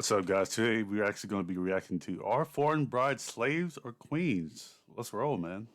What's up, guys? Today we're actually going to be reacting to are foreign brides slaves or queens? Let's roll, man.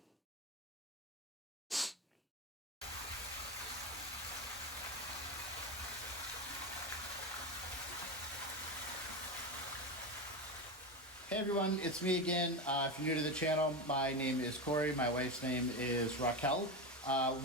Hey everyone, it's me again. If you're new to the channel, my name is Corey. My wife's name is Raquel.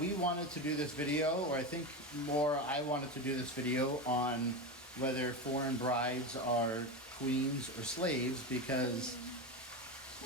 We wanted to do this video, or I think more I wanted to do this video on whether foreign brides are queens or slaves, because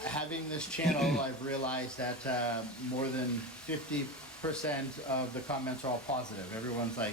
having this channel, I've realized that more than 50% of the comments are all positive. Everyone's like,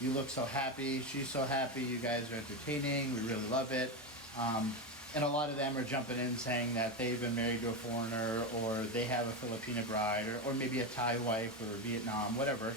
you look so happy, she's so happy, you guys are entertaining, we really love it. And a lot of them are jumping in saying that they've been married to a foreigner, or they have a Filipina bride, or maybe a Thai wife, or Vietnam, whatever,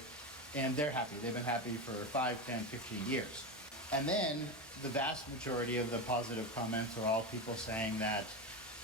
and they're happy. They've been happy for 5, 10, 15 years. And then the vast majority of the positive comments are all people saying that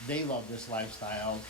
they love this lifestyle,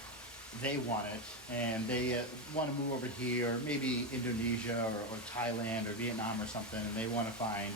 they want it, and they want to move over here, maybe Indonesia or Thailand or Vietnam or something, and they want to find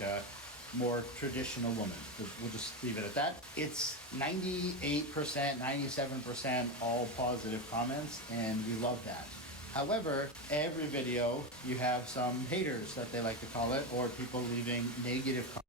more traditional woman. We'll just leave it at that. It's 98%, 97% all positive comments, and we love that. However, every video you have some haters, that they like to call it, or people leaving negative comments.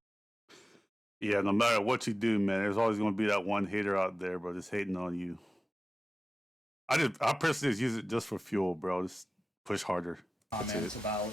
Yeah, no matter what you do, man, there's always going to be that one hater out there, bro, just hating on you. I personally just use it just for fuel, bro. Just push harder. Comments about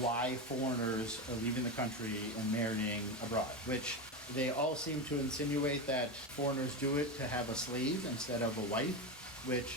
why foreigners are leaving the country and marrying abroad, which they all seem to insinuate that foreigners do it to have a slave instead of a wife, which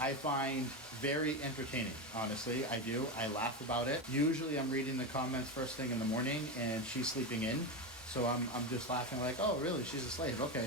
I find very entertaining. Honestly, I do. I laugh about it. Usually I'm reading the comments first thing in the morning and she's sleeping in, so I'm just laughing like, oh really, she's a slave, okay.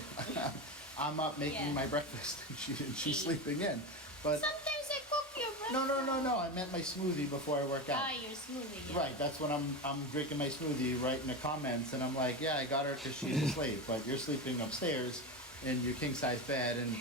I'm up making my breakfast and she's sleeping in. But sometimes I cook your breakfast. No. I meant my smoothie before I work out. Ah, your smoothie. Yeah. Right, that's when I'm drinking my smoothie, writing the comments, and I'm like, yeah, I got her because she's a slave, but you're sleeping upstairs in your king-size bed in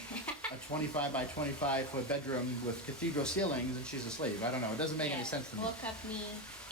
a 25 by 25 foot bedroom with cathedral ceilings, and she's a slave. I don't know. It doesn't make any sense to me. Woke up me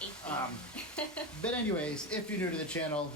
18. But anyways, if you're new to the channel,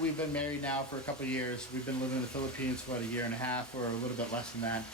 we've been married now for a couple of years. We've been living in the Philippines for about 1.5 years, or a little bit less than that.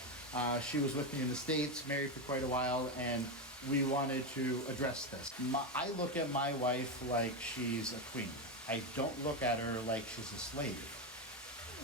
She was with me in the States, married for quite a while, and we wanted to address this. I look at my wife like she's a queen. I don't look at her like she's a slave.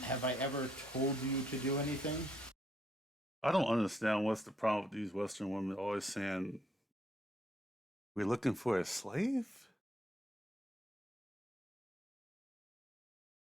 Have I ever told you to do anything? I don't understand what's the problem with these Western women always saying, we're looking for a slave?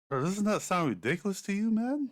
Bro, doesn't that sound ridiculous to you, man?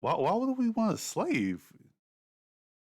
Why would we want a slave?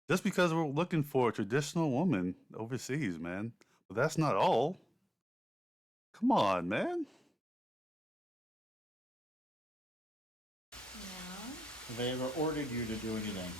Just because we're looking for a traditional woman overseas, man. But that's not all. Come on, man. Have they ever ordered you to do anything?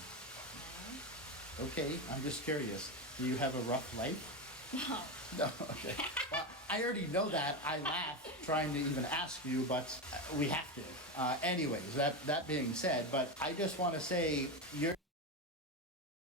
No. Okay, I'm just curious. Do you have a rough life? No. No, okay. Well, I already know that. I laugh trying to even ask you, but we have to. Anyways, that being said, but I just want to say, you're...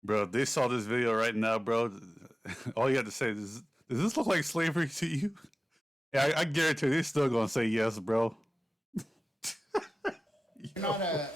Bro, they saw this video right now, bro. All you have to say is, does this look like slavery to you? Yeah, I guarantee they're still going to say yes, bro.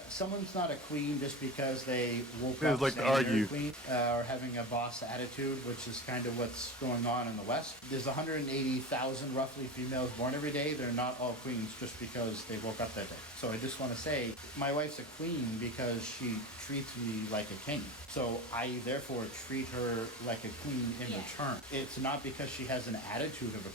Someone's not a queen just because they woke They up like to saying they're argue. a queen, or having a boss attitude, which is kind of what's going on in the West. There's 180,000 roughly females born every day. They're not all queens just because they woke up that day. So I just want to say, my wife's a queen because she treats me like a king. So I therefore treat her like a queen in return. It's not because she has an attitude of a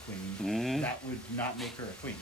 queen. That would not make her a queen.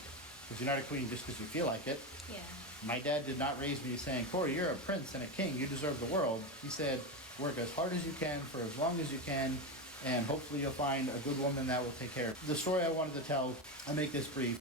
Because you're not a queen just because you feel like it. Yeah. My dad did not raise me saying, Corey, you're a prince and a king, you deserve the world. He said, work as hard as you can for as long as you can, and hopefully you'll find a good woman that will take care of you. The story I wanted to tell, I'll make this brief.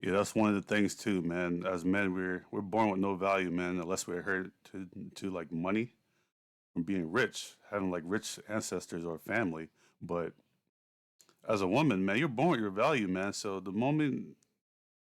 Yeah, that's one of the things too, man. As men, we're born with no value, man, unless we're hurt to like money from being rich, having like rich ancestors or family. But as a woman, man, you're born with your value, man. So the moment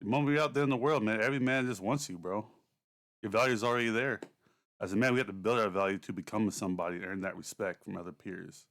you're out there in the world, man, every man just wants you, bro. Your value is already there. As a man, we have to build our value to become somebody and earn that respect from other peers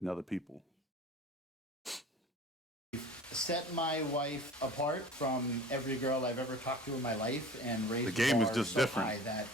and other people. set my wife apart from every girl I've ever talked to in my life and raised The game is bar just so different. high that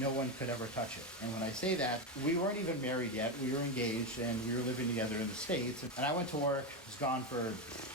no one could ever touch it. And when I say that, we weren't even married yet. We were engaged and we were living together in the States. And I went to work, was gone for,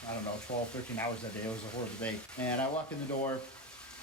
I don't know, 12, 13 hours that day. It was a horrible day. And I walk in the door,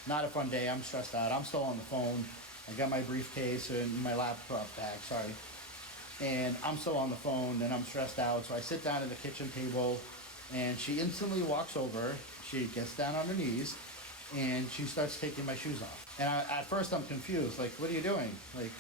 not a fun day. I'm stressed out. I'm still on the phone. I got my briefcase and my laptop bag, sorry. And I'm still on the phone and I'm stressed out. So I sit down at the kitchen table and she instantly walks over. She gets down on her knees and she starts taking my shoes off. And at first I'm confused, like, what are you doing? Like,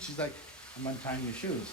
she's like, I'm untying your shoes.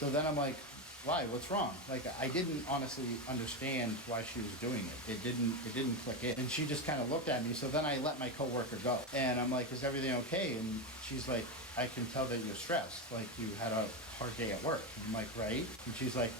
So then I'm like, why, what's wrong? Like, I didn't honestly understand why she was doing it. It didn't click in. And she just kind of looked at me. So then I let my coworker go. And I'm like, is everything okay? And she's like, I can tell that you're stressed. Like, you had a hard day at work. And I'm like, right? And she's like,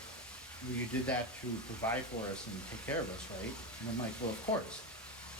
well, you did that to provide for us and take care of us, right? And I'm like, well, of course.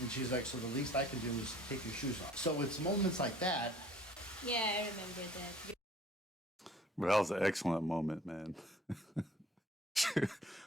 And she's like, so the least I can do is take your shoes off. So it's moments like that. Yeah, I remember that. But that was an excellent moment, man.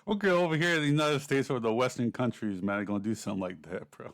What girl over here in the United States or the Western countries, man, are gonna do something like that, bro?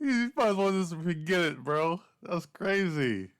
You might as well just forget it, bro. That's crazy.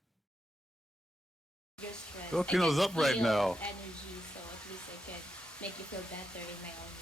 Your stress. Filipino's I up right feel now. Energy, so at least I can make you feel better in my own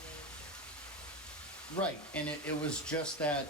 way. Right. And it was just that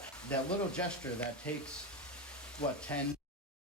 little gesture that takes, what, 10,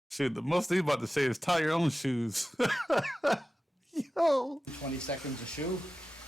Shoot, the most thing about to say is tie your own shoes. Yo. 20 seconds a shoe,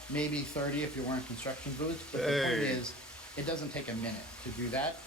maybe 30 if you're wearing construction boots. But the point is, it doesn't take a minute to do that.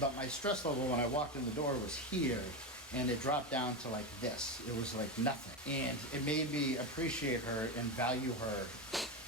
But my stress level when I walked in the door was here, and it dropped down to like this. It was like nothing. And it made me appreciate her and value her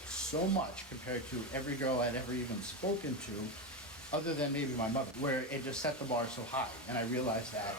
so much compared to every girl I'd ever even spoken to, other than maybe my mother, where it just set the bar so high. And I realized that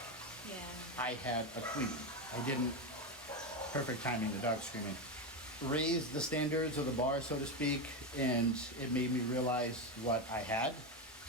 Yeah. I had a queen. I didn't, perfect timing, the dog screaming, raise the standards of the bar, so to speak, and it made me realize what I had,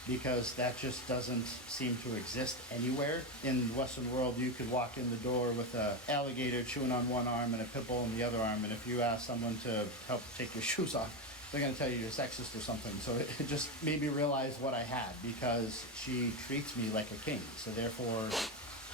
because that just doesn't seem to exist anywhere. In the Western world, you could walk in the door with an alligator chewing on one arm and a pit bull in the other arm, and if you ask someone to help take your shoes off, they're going to tell you you're sexist or something. So it just made me realize what I had, because she treats me like a king, so therefore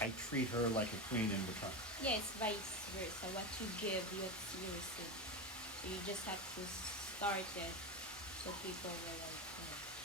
I treat her like a queen in return. Yeah, it's vice versa. What you give, you receive. So you just have to start it so people will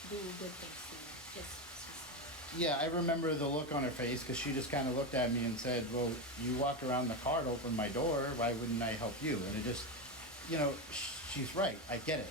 do good things to you. Just Yeah, I remember the look on her face, because she just kind of looked at me and said, well, you walk around the car to open my door, why wouldn't I help you? And it just, you know, she's right, I get it.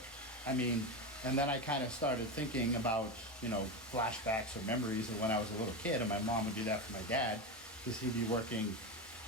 I mean, and then I kind of started thinking about, you know, flashbacks or memories of when I was a little kid, and my mom would do that for my dad, because he'd be working,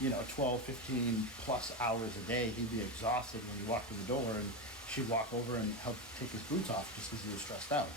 you know, 12, 15 plus hours a day. He'd be exhausted when he walked in the door, and she'd walk over and help take his boots off just because he was stressed out.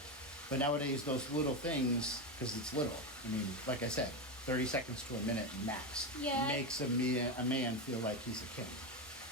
But nowadays, those little things, because it's little, I mean, like I said, 30 seconds to a minute max, Yeah. makes a man feel like he's a king.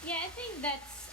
yeah, I think that's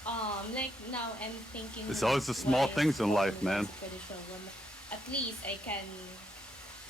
like now I'm thinking. It's always the small what things in life, man. Spiritual woman. At least I can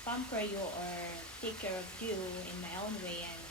pamper you or take care of you in my own way, and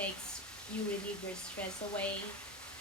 makes you relieve your stress away.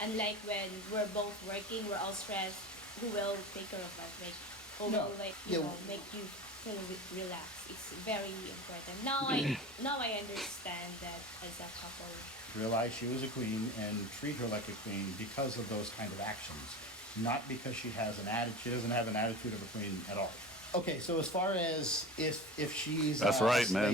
Unlike when we're both working, we're all stressed. Who will take care of us? Like, who No. will Yeah. make you feel relaxed? It's very important. Now I understand that as a couple. Realize she was a queen and treat her like a queen because of those kind of actions, not because she has an attitude. She doesn't have an attitude of a queen at all. Okay, so as far as if she's That's a right, man.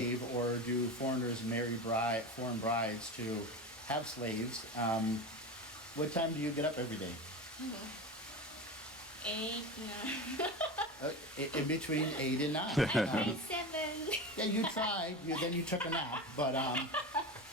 slave, or do foreigners marry foreign brides to have slaves, what time do you get up every day? 8, 9. In between 8 and 9. I tried 7. Yeah, you tried. Then you took a nap. But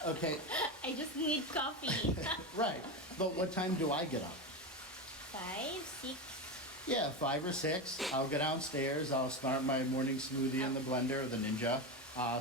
okay, I just need coffee. right. But what time do I get up? 5, 6. Yeah, 5 or 6. I'll go downstairs. I'll start my morning smoothie in the blender, the Ninja,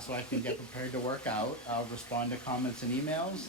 so I can get prepared to work out. I'll respond to comments and emails,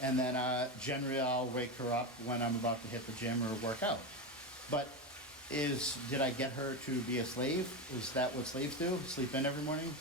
and then generally I'll wake her up when I'm about to hit the gym or work out. But did I get her to be a slave? Is that what slaves do? Sleep in every morning?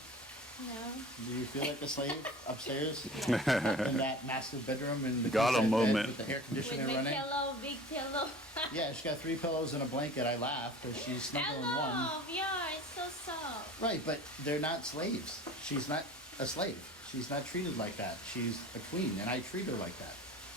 No. Do you feel like a slave upstairs in that massive bedroom in the Got a king-size bed moment. with the air With conditioner my running? pillow, big pillow. Yeah, she's got 3 pillows and a blanket. I laugh because she's I snuggling one. love. Yeah, it's so soft. Right, but they're not slaves. She's not a slave. She's not treated like that. She's a queen, and I treat her like that.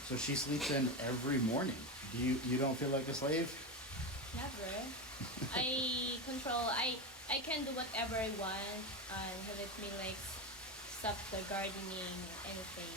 So she sleeps in every morning. You don't feel like a slave? Never. I control. I can do whatever I want, and he let me like stop the gardening or anything.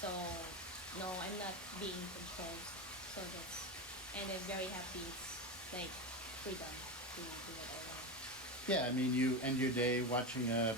So no, I'm not being controlled. So that's, and I'm very happy. It's like freedom to do what I want. Yeah, I mean, you end your day watching a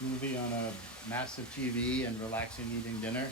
movie on a massive TV and relaxing, eating dinner.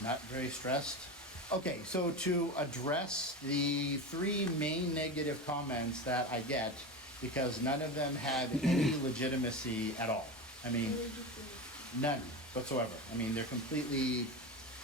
Not very stressed. Okay, so to address the 3 main negative comments that I get, because none of them have any legitimacy at all. I mean, none whatsoever. I mean, they're completely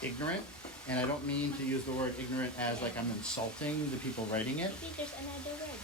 ignorant, and I don't mean to use the word ignorant as like I'm insulting the people writing it. I think there's another word.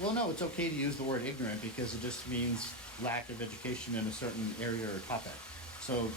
Well, no, it's okay to use the word ignorant because it just means lack of education in a certain area or topic. So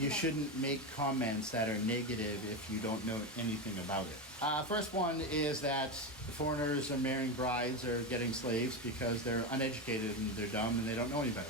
you shouldn't make comments that are negative if you don't know anything about it. First one is that foreigners are marrying brides or getting slaves because they're uneducated and they're dumb and they don't know any better.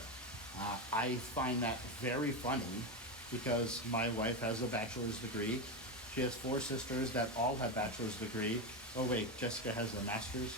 I find that very funny because my wife has a bachelor's degree. She has 4 sisters that all have bachelor's degree. Oh wait, Jessica has a master's.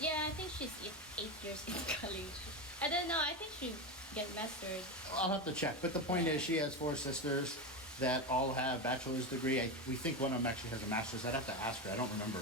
Yeah, I think she's 8 years in college. I don't know. I think she get mastered. I'll have to check, but the point is she has 4 sisters that all have bachelor's degree. We think one of them actually has a master's. I'd have to ask her. I don't remember.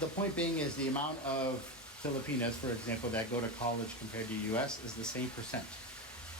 The point being is the amount of Filipinas, for example, that go to college compared to U.S. is the same percent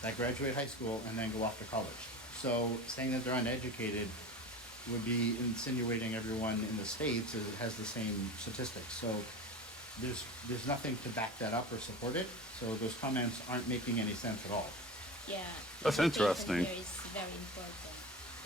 that graduate high school and then go off to college. So saying that they're uneducated would be insinuating everyone in the States has the same statistics. So there's nothing to back that up or support it. So those comments aren't making any sense at all. Yeah. That's interesting. Here is very important.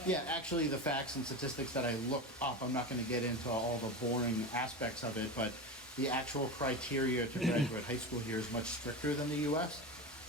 Yeah, actually the facts and statistics that I looked up, I'm not going to get into all the boring aspects of it, but the actual criteria to graduate high school here is much stricter than the U.S.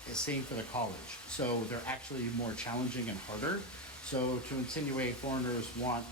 It's same for the college. So they're actually more challenging and harder. So to insinuate foreigners want...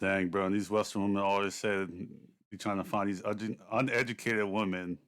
Dang, bro. And these Western women always said you're trying to find these uneducated women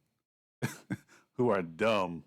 who are dumb.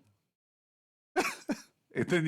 And then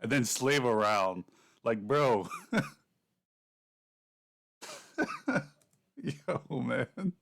and then slave around. Like, bro. Yo, man.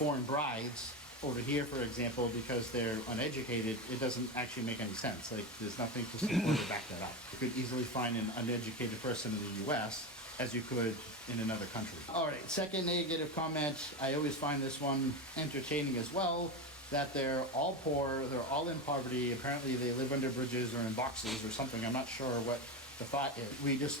foreign brides over here, for example, because they're uneducated, it doesn't actually make any sense. Like, there's nothing to support or back that up. You could easily find an uneducated person in the U.S. as you could in another country. All right, second negative comment. I always find this one entertaining as well, that they're all poor, they're all in poverty. Apparently they live under bridges or in boxes or something. I'm not sure what the thought is. We just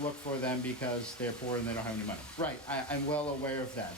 look for them because they're poor and they don't have any money. Right, I'm well aware of that.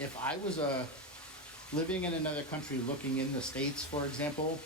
If I was living in another country looking in the States, for example,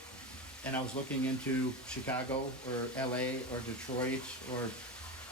and I was looking into Chicago or LA or Detroit, or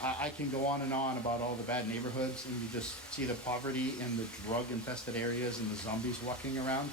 I can go on and on about all the bad neighborhoods, and you just see the poverty and the drug-infested areas and the zombies walking around.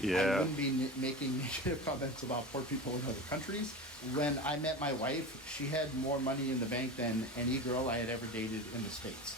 I Yeah. wouldn't be making negative comments about poor people in other countries. When I met my wife, she had more money in the bank than any girl I had ever dated in the States.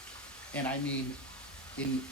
And I mean,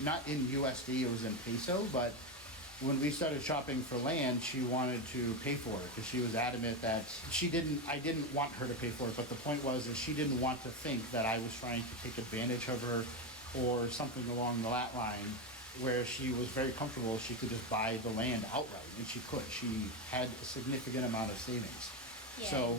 not in USD, it was in peso, but when we started shopping for land, she wanted to pay for it because she was adamant that I didn't want her to pay for it, but the point was that she didn't want to think that I was trying to take advantage of her or something along that line, where she was very comfortable she could just buy the land outright, and she could. She had a significant amount of savings. Yeah. So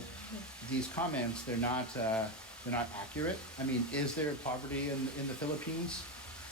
these comments, they're not accurate. I mean, is there poverty in the Philippines?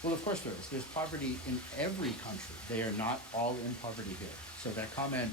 Well, of course there is. There's poverty in every country. They are not all in poverty here. So that comment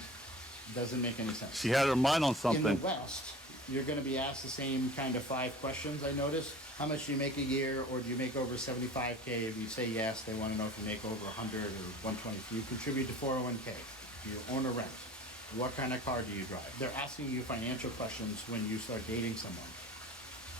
doesn't make any sense. She had her mind on In something. the West, you're going to be asked the same kind of 5 questions, I noticed. How much do you make a year, or do you make over 75K? If you say yes, they want to know if you make over 100 or 120. Do you contribute to 401K? Do you own or rent? What kind of car do you drive? They're asking you financial questions when you start dating someone.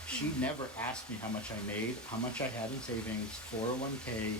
She never asked me how much I made, how much I had in savings, 401K,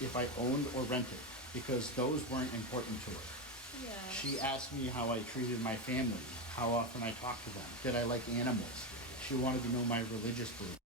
if I owned or rented, because those weren't important to her. Yeah. She asked me how I treated my family, how often I talked to them, did I like animals. She wanted to know my religious belief.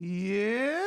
Yeah.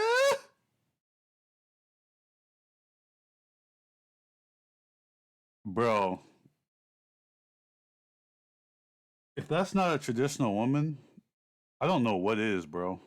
Bro, if that's not a traditional woman, I don't know what is, bro.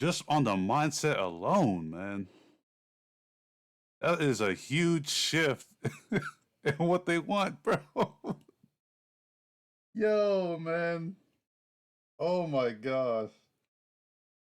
Just on the mindset alone, man. That is a huge shift in what they want, bro. Yo, man. Oh my gosh.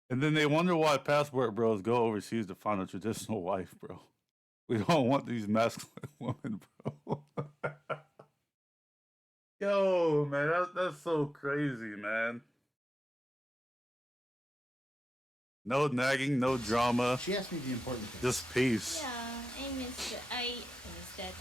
And then they wonder why passport bros go overseas to find a traditional wife, bro. We don't want these masculine women, bro. Yo, man, that's so crazy, man. No nagging, no drama, She asked me the important things. just peace. Yeah, I miss that.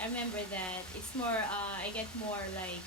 I remember that it's more I get more like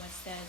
what's that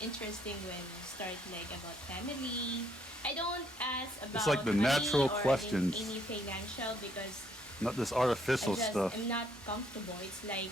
interesting when you start like about family. I don't ask about It's like the money natural or questions, any financial because not this I artificial just stuff. am not comfortable. It's like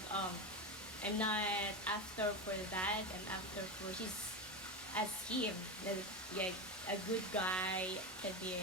I'm not after for that. I'm after for his as him. That like a good guy can be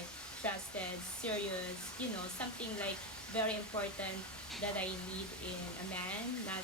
trusted, serious. You know, something like very important that I need in a man, not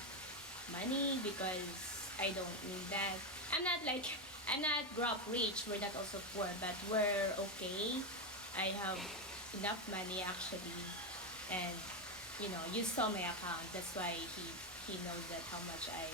money because I don't need that. I'm not like I'm not grow up rich. We're not also poor, but we're okay. I have enough money actually, and you saw my account. That's why he knows that how much I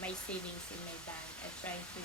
my savings in my bank. I try to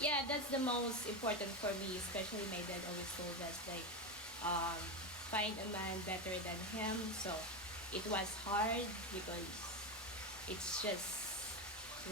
yeah, that's the most important for me. Especially my dad always told us like um, find a man better than him. So it was hard because it's just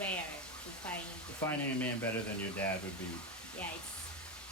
rare to find Finding a man better than your dad would be. yeah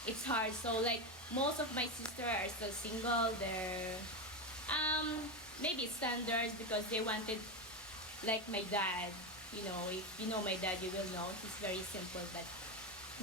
it's hard so like most of my sister are still single they're maybe standards because they wanted like my dad if you know my dad you will know he's very simple but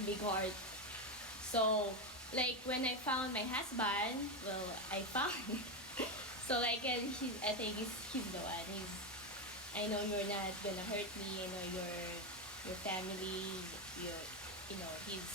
big heart so like when I found my husband well I found so like and I think he's the one I know you're not gonna hurt me I know your family your his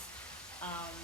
um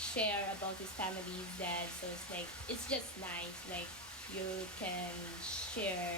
share about his family's dad so it's like it's just nice like you can share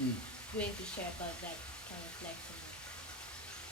Mm. going to share about that kind of like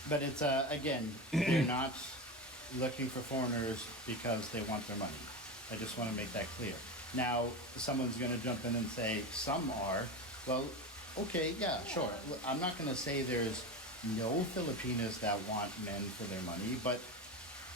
But it's again, they're not looking for foreigners because they want their money. I just want to make that clear. Now, someone's going to jump in and say some are. Well, okay, yeah, sure. I'm not going to say there's no Filipinas that want men for their money, but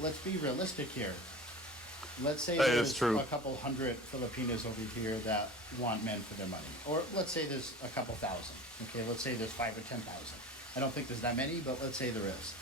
let's be realistic here. Let's say That is there's true. a couple hundred Filipinos over here that want men for their money. Or let's say there's a couple thousand. Okay, let's say there's 5 or 10,000. I don't think there's that many, but let's say there is.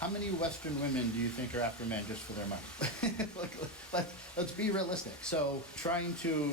How many Western women do you think are after men just for their money? Let's be realistic. So trying to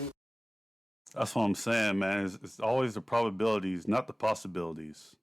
That's what I'm saying, man. It's always the probabilities, not the possibilities.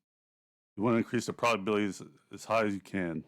You want to increase the probabilities as high as you can.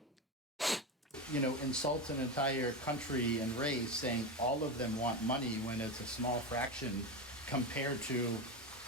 insult an entire country and race saying all of them want money when it's a small fraction compared to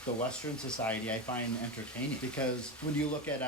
the Western society, I find entertaining because when you look at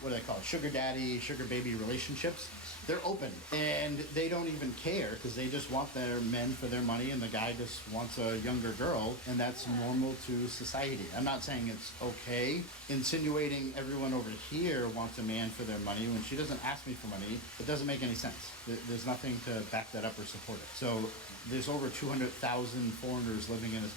what do they call it, sugar daddy, sugar baby relationships, they're open and they don't even care because they just want their men for their money and the guy just wants a younger girl and that's normal to society. I'm not saying it's okay. Insinuating everyone over here wants a man for their money when she doesn't ask me for money, it doesn't make any sense. There's nothing to back that up or support it. So there's over 200,000 foreigners living in this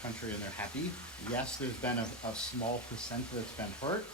country and they're happy. Yes, there's been a small percent that's been hurt,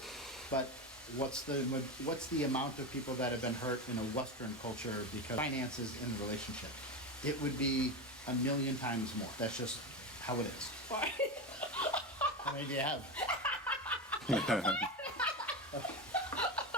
but what's the amount of people that have been hurt in a Western culture because finances in the relationship? It would be a million times more. That's just how it is. How many do you have?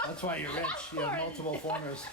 That's why you're rich. You have multiple foreigners.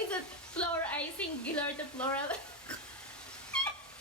Is it plural? I singular to plural.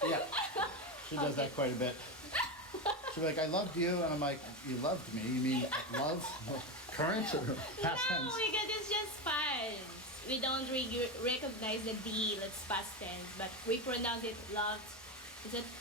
Yeah, she does that quite a bit. She'll be like, I loved you, and I'm like, you loved me? You mean love? Current or past No, tense? because it's just fun. we don't really recognize the D, that's past tense, but we pronounce it loved.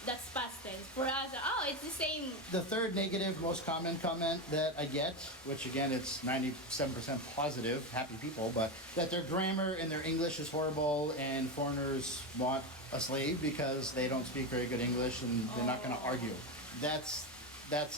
That's past tense. For us, oh, it's the same. The third negative most common comment that I get, which again it's 97% positive, happy people, but that their grammar and their English is horrible and foreigners want a slave because they don't speak very good English and they're not going to argue. That's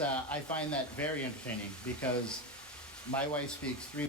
I find that very entertaining because my wife speaks 3.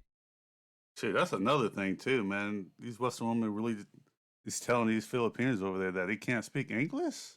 Shit, that's another thing too, man. These Western women really is telling these Filipinos over there that they can't speak English.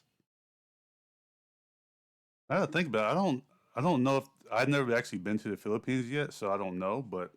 I gotta think about it. I don't know if I've never actually been to the Philippines yet, so I don't know. But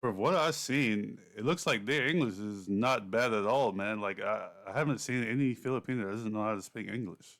from what I've seen, it looks like their English is not bad at all, man. Like I haven't seen any Filipino that doesn't know how to speak English.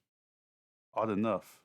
Odd enough.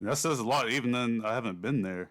And that says a lot, even then I haven't been there.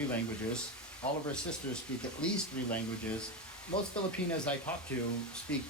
Languages. All of her sisters speak at least 3 languages. Most Filipinas I talk to speak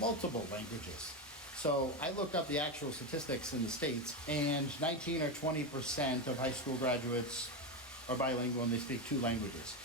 multiple languages. So I looked up the actual statistics in the States, and 19 or 20% of high school graduates are bilingual and they speak 2 languages.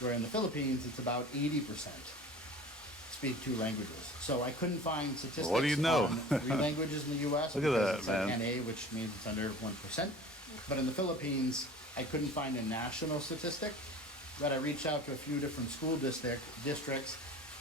Where in the Philippines, it's about 80% speak 2 languages. So I couldn't find statistics What do you know? on 3 languages in the U.S. Look at because that, it's like man. NA, which means it's under 1%. But in the Philippines, I couldn't find a national statistic, but I reached out to a few different school districts,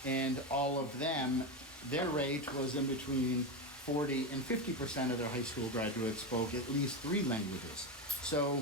and all of them, their rate was in between 40 and 50% of their high school graduates spoke at least 3 languages. So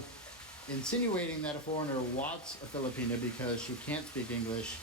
insinuating that a foreigner wants a Filipina because she can't speak English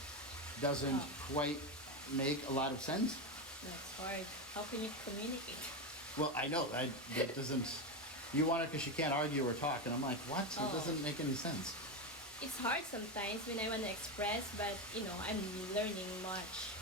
doesn't quite make a lot of sense. That's hard. How can you communicate? Well, I know, that doesn't, you want it because she can't argue or talk, and I'm like, what? It doesn't make any sense. It's hard sometimes when I want to express, but I'm learning much.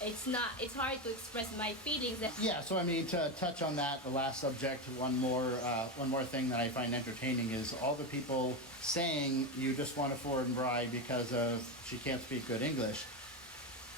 It's hard to express my feelings. Yeah, so I mean, to touch on that, the last subject, one more thing that I find entertaining is all the people saying you just want a foreign bride because of she can't speak good English.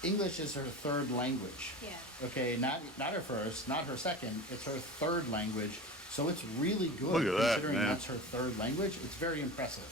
English is her 3rd language. Yeah. Okay, not her first, not her second. It's her 3rd language, so it's really good. Look at that, considering man. that's her 3rd language. It's very impressive.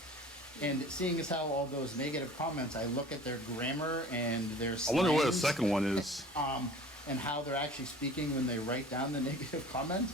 And seeing as how all those negative comments, I look at their grammar and their I wonder what the slangs, second one is. and how they're actually speking when they write down the negative comment.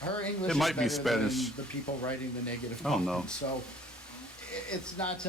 Her English It might be is better Spanish. than the people writing the negative I don't comments. know. So it's not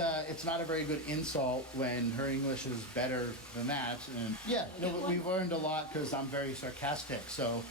a very good insult when her English is better than that. And yeah, no, but we've learned a lot because I'm very sarcastic. So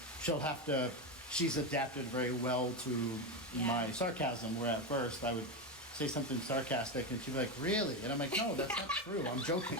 she's adapted very well to my sarcasm. Where at first I would say something sarcastic and she'd be like, really? And I'm like, no, that's not true. I'm joking.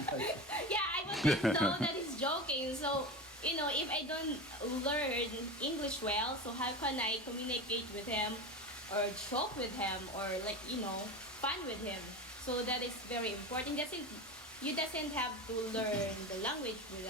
Yeah, I wouldn't know that he's joking. So, if I don't learn English well, so how can I communicate with him or joke with him or fun with him? So that is very important. You doesn't have to learn the language with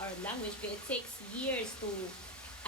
our language, but it takes years to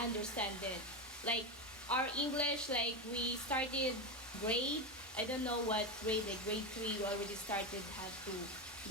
understand it. Like our English, like we started grade, I don't know what grade, like grade 3, you already started have to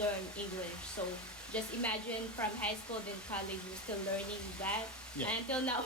learn English. So just imagine from high school then college, you're still learning that. Yeah. And until now,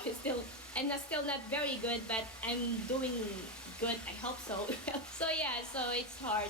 I'm still not very good, but I'm doing good. I hope so. So it's hard.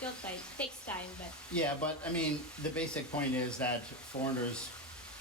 It takes time, but Yeah, but I mean, the basic point is that foreigners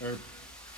or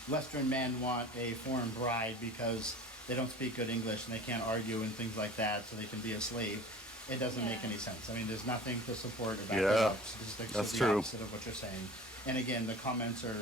Western men want a foreign bride because they don't speak good English and they can't argue and things like that, so they can be a slave. It doesn't make any sense. I mean, there's nothing to support about Yeah, the statistics that's of the true. opposite of what you're saying. And again, the comments are,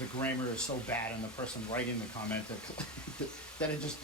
the grammar is so bad in the person writing the comment that, that it just,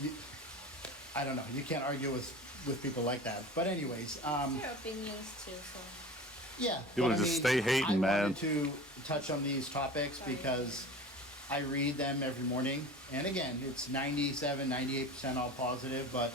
I don't know, you can't argue with people like that. But anyways, their opinions too. So yeah. You but wanna I just mean, stay hating, I man. wanted to touch on these topics because I read them every morning. And again, it's 97, 98% all positive, but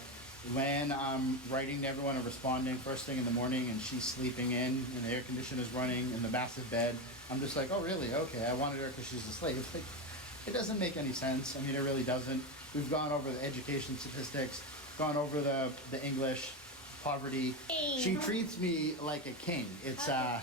when I'm writing to everyone and responding first thing in the morning and she's sleeping in and the air conditioner is running in the massive bed, I'm just like, oh really? Okay, I wanted her because she's a slave. Like, it doesn't make any sense. I mean, it really doesn't. We've gone over the education statistics, gone over the English, poverty. She treats me like a king. It's they're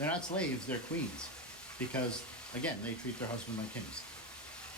not slaves, they're queens. Because again, they treat their husband like kings.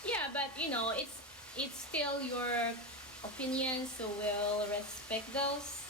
yeah, but it's still your opinion, so we'll respect those.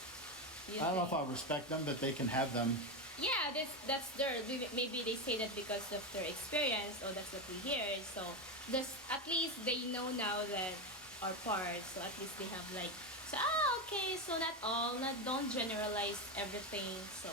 I don't know if I'll respect them, but they can have them. Yeah, that's their, maybe they say that because of their experience, or that's what we hear. So this, at least they know now that our parts. So at least they have like, so okay, so not all, not, don't generalize everything. So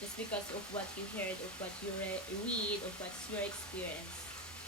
just because of what you heard, of what you read, of what's your experience,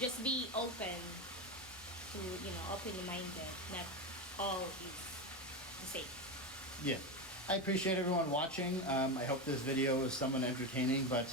just be open to, openly minded. Not all is the same. Yeah. I appreciate everyone watching. I hope this video was somewhat entertaining, but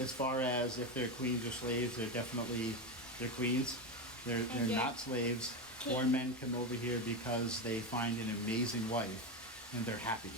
as far as if they're queens or slaves, they're queens. They're you're not slaves. king. Or men come over here because they find an amazing wife and they're happy.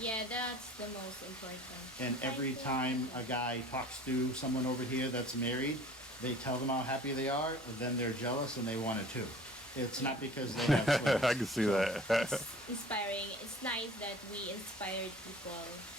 Yeah, that's the most important. And every I time think- a guy talks to someone over here that's married, they tell them how happy they are, then they're jealous and they want it too. It's not because they have slaves. I can see that. Inspiring. It's nice that we inspired people.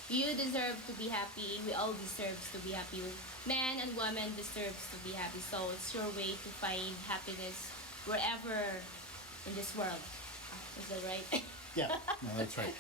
You deserve to be happy. We all deserve to be happy. Man and woman deserves to be happy. So it's your way to find happiness wherever in this world. Is that right? Yeah, no, that's right.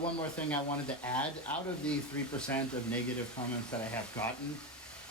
One more thing I wanted to add. Out of the 3% of negative comments that I have gotten,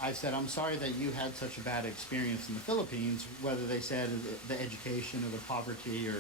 I said, I'm sorry that you had such a bad experience in the Philippines, whether they said the education or the poverty or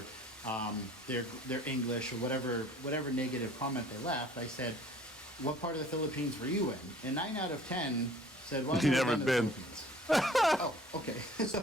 their English or whatever negative comment they left. I said, what part of the Philippines were you in? And 9 out of 10 said, well, I've You never never been to been. the Philippines. Oh, okay.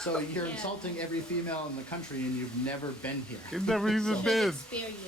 So you're Yeah. insulting every female in the country and you've never been here. You've never even Good been. experience.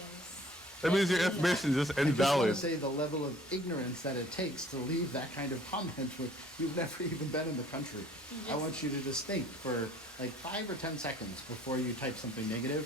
That means your information is just I just want to invalid. say the level of ignorance that it takes to leave that kind of comment with you've never even been in the country. I Yes. want you to just think for like 5 or 10 seconds before you type something negative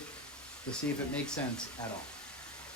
to see if it makes sense at all.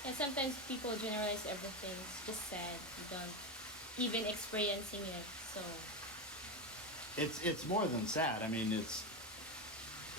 And sometimes people generalize everything. It's just sad. You don't even experiencing it. So It's more than sad. I mean, it's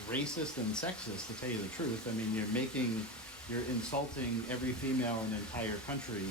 racist and sexist to tell you the truth. I mean, you're insulting every female in the entire country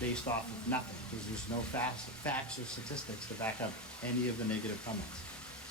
based off of nothing because there's no facts or statistics to back up any of the negative comments.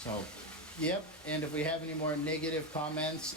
So, yep. And if we have any more negative comments,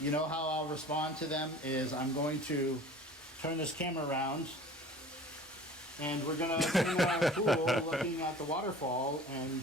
you know how I'll respond to them is I'm going to turn this camera around and we're gonna sit in our pool looking at the waterfall and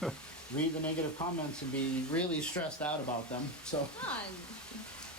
read the negative comments and be really stressed out about them. So fun.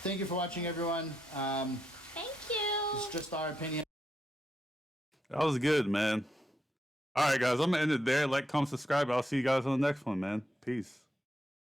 thank you for watching, everyone. Thank you. It's just our opinion. That was good, man. All right, guys, I'm gonna end it there. Like, comment, subscribe. I'll see you guys on the next one, man. Peace.